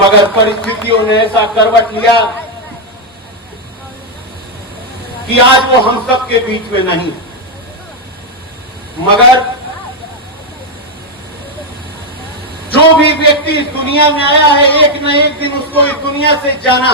मगर परिस्थितियों ने ऐसा करवट लिया कि आज वो हम सब के बीच में नहीं। मगर जो भी व्यक्ति इस दुनिया में आया है, एक न एक दिन उसको इस दुनिया से जाना।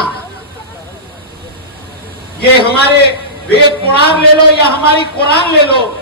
ये हमारे वेद पुराण ले लो या हमारी कुरान ले लो,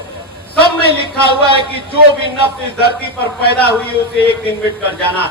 सब में लिखा हुआ है कि जो भी नफ्स इस धरती पर पैदा हुई है उसे एक दिन मिटकर जाना।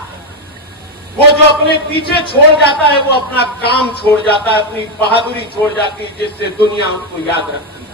वो जो अपने पीछे छोड़ जाता है वो अपना काम छोड़ जाता है, अपनी बहादुरी छोड़ जाती है, जिससे दुनिया उनको याद रखती है।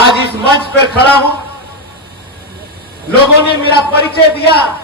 आज इस मंच पर खड़ा हूं, लोगों ने मेरा परिचय दिया।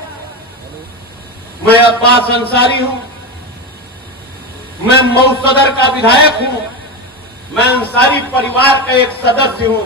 मैं अब्बास अंसारी हूं, मैं मऊ सदर का विधायक हूं, मैं अंसारी परिवार का एक सदस्य हूं।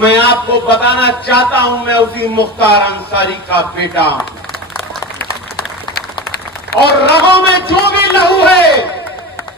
मैं आपको बताना चाहता हूं, मैं उसी मुख्तार अंसारी का बेटा हूं और रगों में जो भी लहू है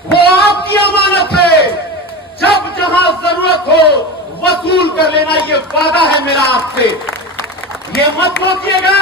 वो आपकी अमानत है। जब जहां जरूरत हो वसूल कर लेना, ये वादा है मेरा आपसे। ये मत सोचिएगा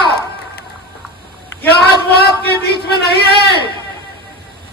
कि आज वो आपके बीच में नहीं है,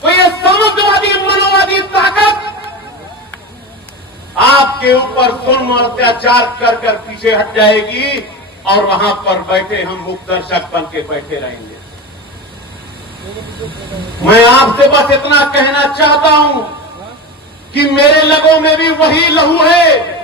तो ये साम्यवादी मनोवादी ताकत आपके ऊपर जुल्म और अत्याचार कर कर पीछे हट जाएगी और वहां पर बैठे हम मुक्त दर्शक बन के बैठे रहेंगे। मैं आपसे बस इतना कहना चाहता हूं कि मेरे लगों में भी वही लहू है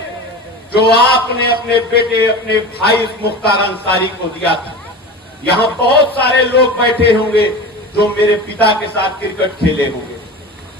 जो आपने अपने बेटे, अपने भाई मुख्तार अंसारी को दिया था। यहां बहुत सारे लोग बैठे होंगे जो मेरे पिता के साथ क्रिकेट खेले होंगे।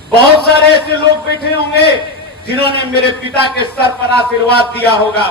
बहुत सारे ऐसे लोग बैठे होंगे जिन्होंने मेरे पिता के सर पर आशीर्वाद दिया होगा।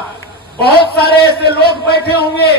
बहुत सारे ऐसे लोग बैठे होंगे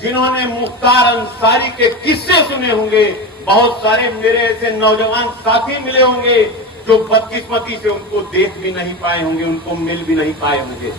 जिन्होंने मुख्तार अंसारी के किस्से सुने होंगे। बहुत सारे मेरे ऐसे नौजवान साथी मिले होंगे जो बदकिस्मती से उनको देख भी नहीं पाए होंगे, उनको मिल भी नहीं पाए होंगे।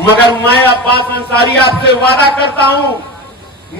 मगर मैं अब्बास अंसारी आपसे वादा करता हूं,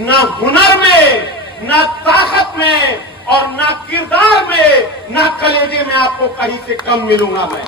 ना हुनर में, ना ताकत में और ना किरदार में, ना कलेजे में आपको कहीं से कम मिलूंगा। मैं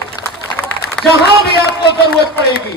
जहां भी आपको जरूरत पड़ेगी,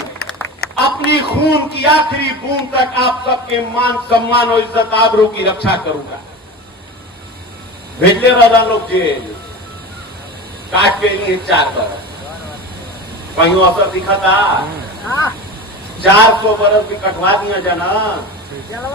अपनी खून की आखिरी बूंद तक आप सबके मान सम्मान और इज्जत आबरू की रक्षा करूंगा। भेजले रहा लोग जेल काट के लिए 4 बरस, कहीं असर दिखा था 400 बरस भी कटवा दिया जाना,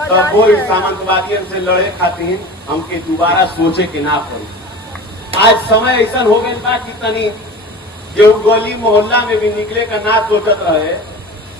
तब वो सामंतवादियों से लड़े खातिर हमके दोबारा सोचे के ना पड़ी। आज समय ऐसा हो गया बा कि तनी जो गली मोहल्ला में भी निकले का ना सोचत रहे,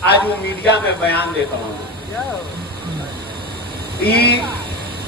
आज वो मीडिया में बयान देता हूं।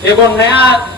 एगो नया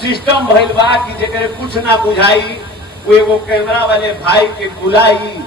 सिस्टम भइल बा कि जेकरे कुछ ना बुझाई वो एगो कैमरा वाले भाई के बुलाई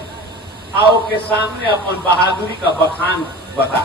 आओ के सामने अपन बहादुरी का बखान बता।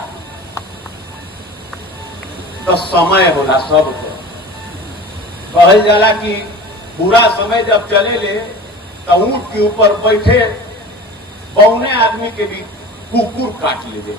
तो समय होला सब कहल जाला कि बुरा समय जब चले ले तो ऊंट के ऊपर बैठे बौने आदमी के भी कुकुर काट ले दे।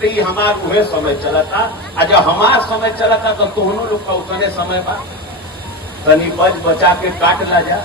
तो ये हमार वह समय चला था। जब हमार समय चला था तो दोनों लोग का उतने समय बा, तनी बच बचा के काट ला जा।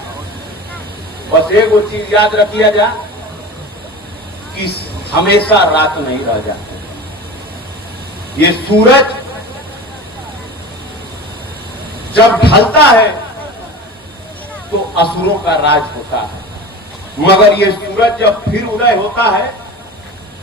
बस एक वो चीज याद रखिया जा कि हमेशा रात नहीं रह जाती। ये सूरज जब ढलता है तो असुरों का राज होता है, मगर ये सूरज जब फिर उदय होता है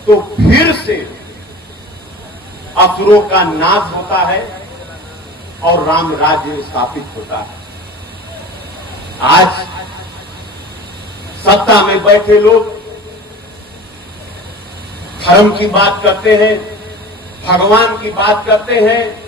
तो फिर से असुरों का नाश होता है और राम राज्य स्थापित होता है। आज सत्ता में बैठे लोग धर्म की बात करते हैं, भगवान की बात करते हैं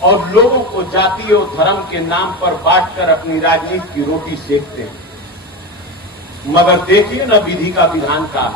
और लोगों को जाति और धर्म के नाम पर बांटकर अपनी राजनीति की रोटी सेकते हैं। मगर देखिए ना विधि का विधान का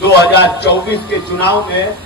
2024 के चुनाव में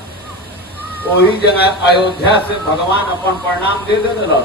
वही जगह अयोध्या से भगवान अपन प्रणाम दे दे रहा।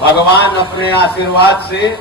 भगवान अपने आशीर्वाद से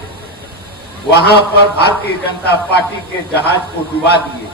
वहां पर भारतीय जनता पार्टी के जहाज को डुबा दिए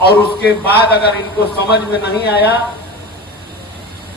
और उसके बाद अगर इनको समझ में नहीं आया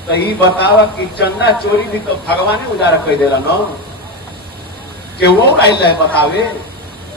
तो ही बतावा कि चंदा चोरी भी तो भगवान उजारा कर दे रहा कि वो आयल है बतावे।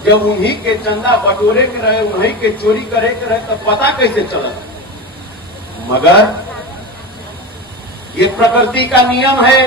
जब उन्हीं के चंदा बटोरे के रहे, उन्हीं के चोरी करे के रहे तो पता कैसे चला। मगर ये प्रकृति का नियम है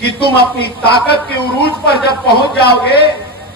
कि तुम अपनी ताकत के उरूज पर जब पहुंच जाओगे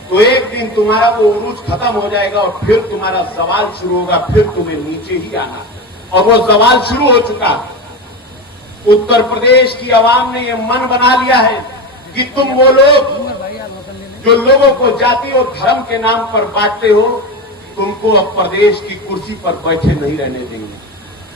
तो एक दिन तुम्हारा वो उरूज खत्म हो जाएगा और फिर तुम्हारा सवाल शुरू होगा, फिर तुम्हें नीचे ही आना। और वो सवाल शुरू हो चुका। उत्तर प्रदेश की आवाम ने ये मन बना लिया है कि तुम वो लोग जो लोगों को जाति और धर्म के नाम पर बांटते हो, तुमको अब प्रदेश की कुर्सी पर बैठे नहीं रहने देंगे।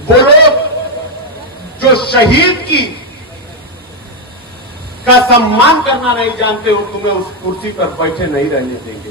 वो लोग जो शहीद की का सम्मान करना नहीं जानते हो, तुम्हें उस कुर्सी पर बैठे नहीं रहने देंगे।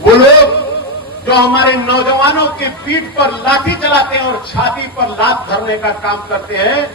वो लोग जो हमारे नौजवानों के पीठ पर लाठी चलाते हैं और छाती पर लात धरने का काम करते हैं,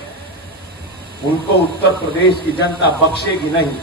उनको उत्तर प्रदेश की जनता बख्शेगी नहीं।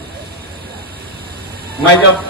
मैं जब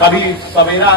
कभी सवेरा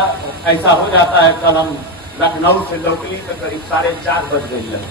ऐसा हो जाता है, कल हम लखनऊ से लौटली तो करीब 4:30 बज गई है,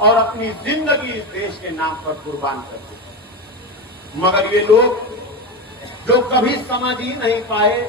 और अपनी जिंदगी इस देश के नाम पर कुर्बान करते हैं। मगर ये लोग जो कभी समझ ही नहीं पाए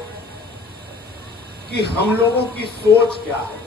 कि हम लोगों की सोच क्या है,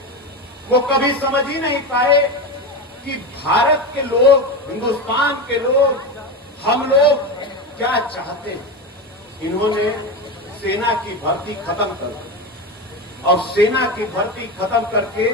वो कभी समझ ही नहीं पाए कि भारत के लोग, हिंदुस्तान के लोग, हम लोग क्या चाहते हैं। इन्होंने सेना की भर्ती खत्म कर दी और सेना की भर्ती खत्म करके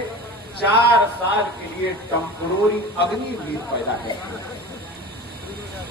4 साल के लिए टेम्पोररी अग्निवीर पैदा करते।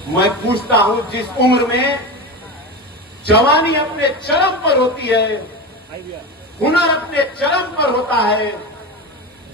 मैं पूछता हूं, जिस उम्र में जवानी अपने चरम पर होती है, हुनर अपने चरम पर होता है,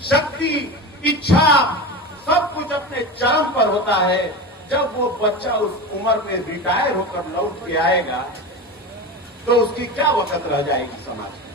शक्ति, इच्छा, सब कुछ अपने चरम पर होता है, जब वो बच्चा उस उम्र में रिटायर होकर लौट के आएगा तो उसकी क्या वक़्त रह जाएगी समाज में।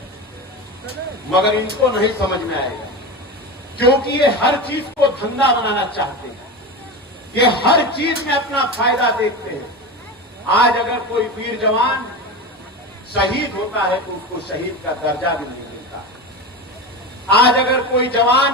मगर इनको नहीं समझ में आएगा, क्योंकि ये हर चीज को धंधा बनाना चाहते हैं, ये हर चीज में अपना फायदा देखते हैं। आज अगर कोई वीर जवान शहीद होता है तो उसको शहीद का दर्जा भी नहीं मिलता। आज अगर कोई जवान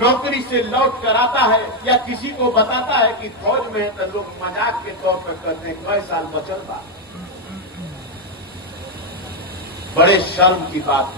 नौकरी से लौट कर आता है या किसी को बताता है कि फौज में है, तो लोग मजाक के तौर पर कहते हैं कई साल बचल बा। बड़े शर्म की बात है।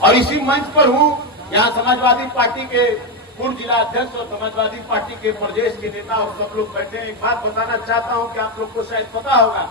और इसी मंच पर हूं, यहां समाजवादी पार्टी के पूर्व जिला अध्यक्ष और समाजवादी पार्टी के प्रदेश के नेता और सब लोग बैठे हैं। एक बात बताना चाहता हूं कि आप लोग को शायद पता होगा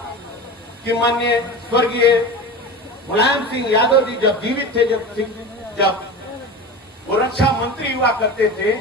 कि माननीय स्वर्गीय मुलायम सिंह यादव जी जब जीवित थे, जब वो रक्षा मंत्री हुआ करते थे,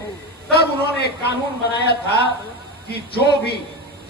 तब उन्होंने एक कानून बनाया था कि जो भी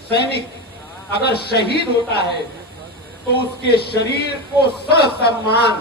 सैनिक अगर शहीद होता है तो उसके शरीर को ससम्मान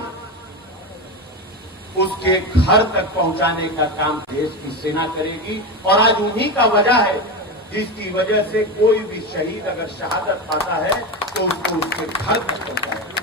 उसके घर तक पहुंचाने का काम देश की सेना करेगी। और आज उन्हीं का वजह है जिसकी वजह से कोई भी शहीद अगर शहादत पाता है तो उसको उसके घर तक पहुंचाएगा।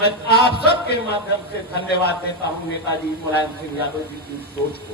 मैं आप सबके माध्यम से धन्यवाद देता हूं नेताजी मुलायम सिंह यादव जी की सोच को,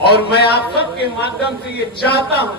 और मैं आप सबके माध्यम से ये चाहता हूं,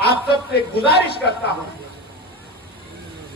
आप सबसे गुजारिश करता हूं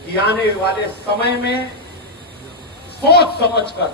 कि आने वाले समय में सोच समझकर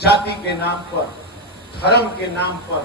जाति के नाम पर, धर्म के नाम पर,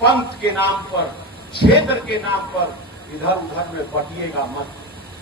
पंथ के नाम पर, क्षेत्र के नाम पर इधर उधर में बटिएगा मत,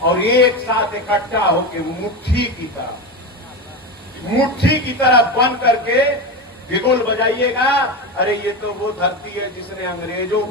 और एक साथ इकट्ठा होकर मुट्ठी की तरह बन करके बिगुल बजाइएगा। अरे ये तो वो धरती है जिसने अंग्रेजों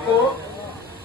को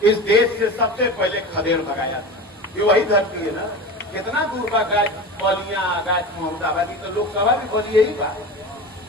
इस देश से सबसे पहले खदेड़ भगाया था। ये वही धरती है ना। कितना दूर बा गाज बलिया, गाज मोहम्मदाबादी, तो लोकसभा भी बलिए ही बा,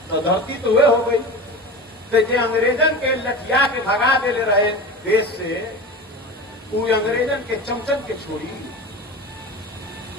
तो धरती तो वे हो गई। तो जे अंग्रेजन के लठिया के भगा देले रहे देश से, तू अंग्रेजन के चमचन के छोड़ी,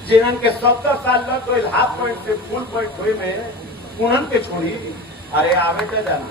जिन्हन के 70 साल लग गए हाफ पॉइंट से फुल पॉइंट हुए में, उन्हन के छोड़ी। अरे आवे तो जाना,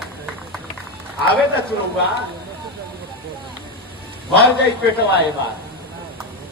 आवे तो चुनूंगा, भर जाई पेटवा ये बात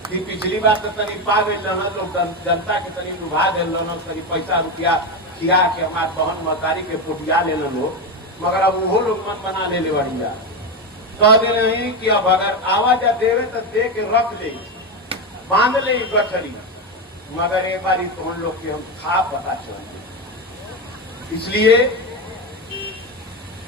कि पिछली बार तो तनी पा गई लोग, जनता के तनी लुभा दिल, तनी पैसा रुपया खिया के हमारे बहन महतारी के पुटिया ले लो, मगर अब वो लोग मन बना ले बढ़िया कह दे नहीं कि अब अगर आवाज देवे तो दे के रख ले, बांध ले गठरी, मगर एक बार तो उन लोग के हम खा पता चल। इसलिए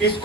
इस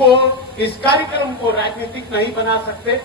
कार्यक्रम को राजनीतिक नहीं बना सकते,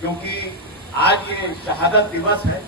क्योंकि आज ये शहादत दिवस है।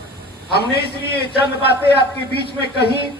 हमने इसलिए चंद बातें आपके बीच में कही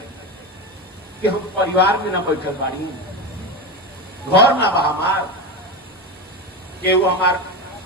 कि हम परिवार में न बैठल बाड़ी, घर ना बा हमार, के वो हमार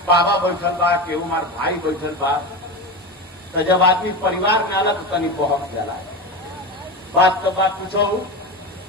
बाबा बैठल बा, केहू हमार भाई बैठल बा, तो जब आदमी परिवार में आला तो तनी बहक जाला। बात तो बात पूछो,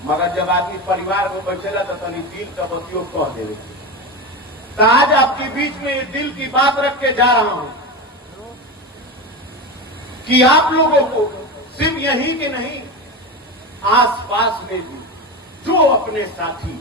मगर जब आदमी परिवार में बैठेला तो तनी दिल का बतियो कह देवे। तो आज आपके बीच में ये दिल की बात रख के जा रहा हूं कि आप लोगों को सिर्फ यहीं के नहीं, आसपास में भी जो अपने साथी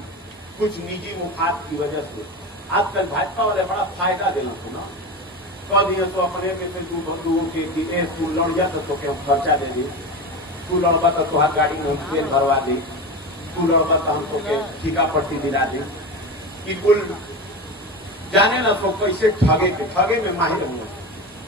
कुछ निजी मुखात की वजह से आजकल भाजपा वाले बड़ा फायदा देना सुना, कह दिए तो अपने में से दू बंधुओं के तू लड़ जा तो हम खर्चा दे दे, तू लड़बा तो तुहार गाड़ी में हम तेल भरवा दे, तू लड़बा तो हमको के ठीका पट्टी दिला दे। कि कुल जाने ना तो कैसे ठगे में माहिर हूँ।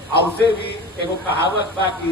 और उसे भी एगो कहावत बा कि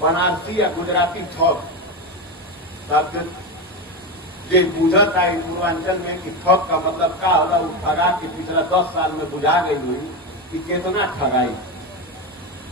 बनारसी या गुजराती ठग, तब जे बुझत आई पूर्वांचल में कि ठग का मतलब का होला, उ ठगा के पिछला 10 साल में बुझा गई हुई कि कितना ठगाई।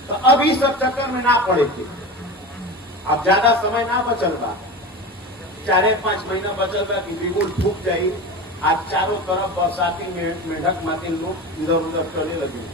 तो अब इस सब चक्कर में ना पड़े थे, अब ज्यादा समय ना बचल बा, 4-5 महीना बचल बा कि बिल्कुल ठूक जाई। आज चारों तरफ बरसाती मेढक मातिल लोग इधर उधर चले लगे,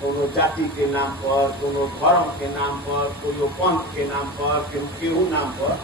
कोनो जाति के नाम पर, कोनो धर्म के नाम पर, कोनो पंथ के नाम पर, केहू नाम पर,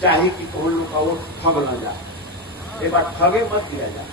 चाहे कि तो हम लोग का वो ठग न जाए। एक बार ठगे मत दिया जाए।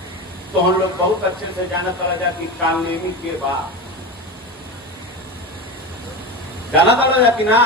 तो हम लोग बहुत अच्छे से जाना चला जा कि कालनेमी के बाद जाना चला जा कि ना,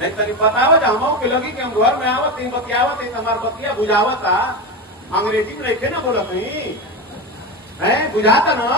नहीं तरी बतावा जा हम के लगी कि हम घर में आवत बतियावत हमार बतिया बुझावता, अंग्रेजी में रखे ना बोलत नहीं है, बुझाता ना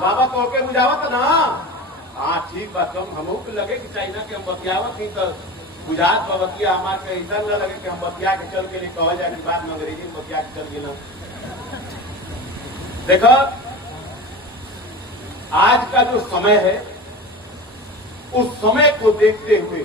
बाबा तो के बुझावत ना। हाँ ठीक बात, हमको के लगे कि चाइना के हम बतियावत नहीं तो बुझात बतिया हमारे ऐसा न लगे कि हम बतिया के चल के लिए कहा जाए कि बाद में अंग्रेजी में बतिया के चल गए। देखो आज का जो समय है, उस समय को देखते हुए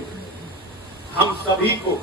हम सभी को,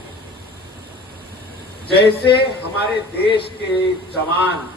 जैसे हमारे देश के जवान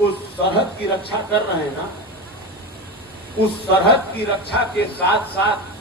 उस सरहद की रक्षा कर रहे हैं ना, उस सरहद की रक्षा के साथ साथ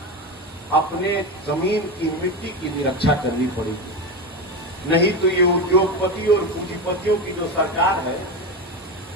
अपने जमीन की मिट्टी की भी रक्षा करनी पड़ेगी। नहीं तो ये उद्योगपति और पूंजीपतियों की जो सरकार है,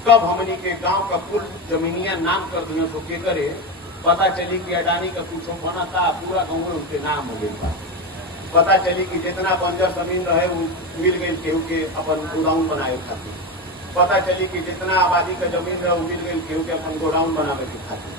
कब हमनी के गांव का कुल जमीनिया नाम कर दिया तो के करे, पता चली कि अडानी का कुछ बना था, पूरा गांव में उसके नाम हो गया। पता चली कि जितना बंजर जमीन रहे वो मिल गई केहू के अपन गोडाउन बनाए खातिर। पता चली कि जितना आबादी का जमीन रहे वो मिल गई केहू के अपन गोडाउन बनावे के खातिर।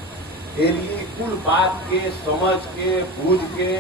लिए कुल बात के समझ के बूझ के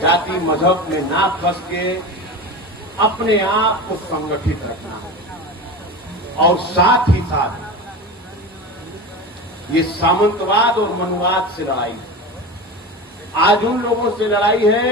जाति मजहब में ना फंस के अपने आप को संगठित रखना है। और साथ ही साथ ये सामंतवाद और मनुवाद से लड़ाई, आज उन लोगों से लड़ाई है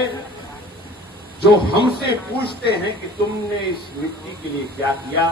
जो हमसे पूछते हैं कि तुमने इस मिट्टी के लिए क्या किया।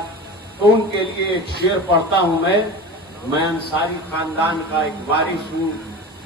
तो उनके लिए एक शेर पढ़ता हूं मैं अंसारी खानदान का एक वारिस हूं।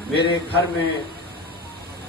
मेरे घर में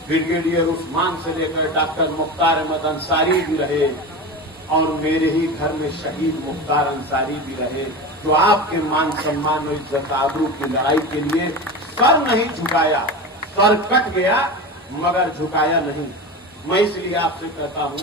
ब्रिगेडियर उस्मान से लेकर डॉक्टर मुख्तार अहमद अंसारी भी रहे और मेरे ही घर में शहीद मुख्तार अंसारी भी रहे, जो आपके मान सम्मान और इज्जत आबरू की लड़ाई के लिए सर नहीं झुकाया। सर कट गया मगर झुकाया नहीं। मैं इसलिए आपसे कहता हूं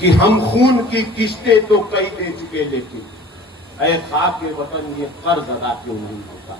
कि हम खून की किस्तें तो कई दे चुके, लेकिन ऐ खाक के वतन ये कर्ज अदा क्यों नहीं होता।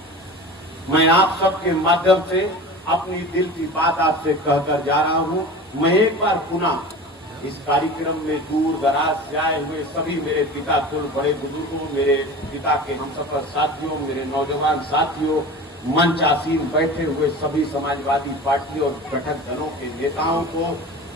मैं आप सबके माध्यम से अपनी दिल की बात आपसे कहकर जा रहा हूं। मैं एक बार पुनः इस कार्यक्रम में दूर दराज से आए हुए सभी मेरे पिता तुल बड़े बुजुर्गों, मेरे पिता के हम सफर साथियों, मेरे नौजवान साथियों, मंच आसीन बैठे हुए सभी समाजवादी पार्टी और घटक दलों के नेताओं को,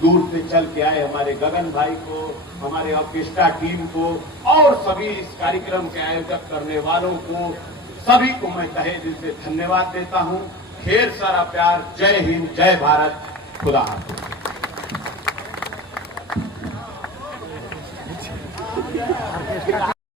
दूर से चल के आए हमारे गगन भाई को, हमारे ऑर्केस्ट्रा टीम को और सभी इस कार्यक्रम के आयोजक करने वालों को, सभी को मैं तहे दिल से धन्यवाद देता हूं। ढेर सारा प्यार। जय हिंद, जय भारत, खुदा हाफिज।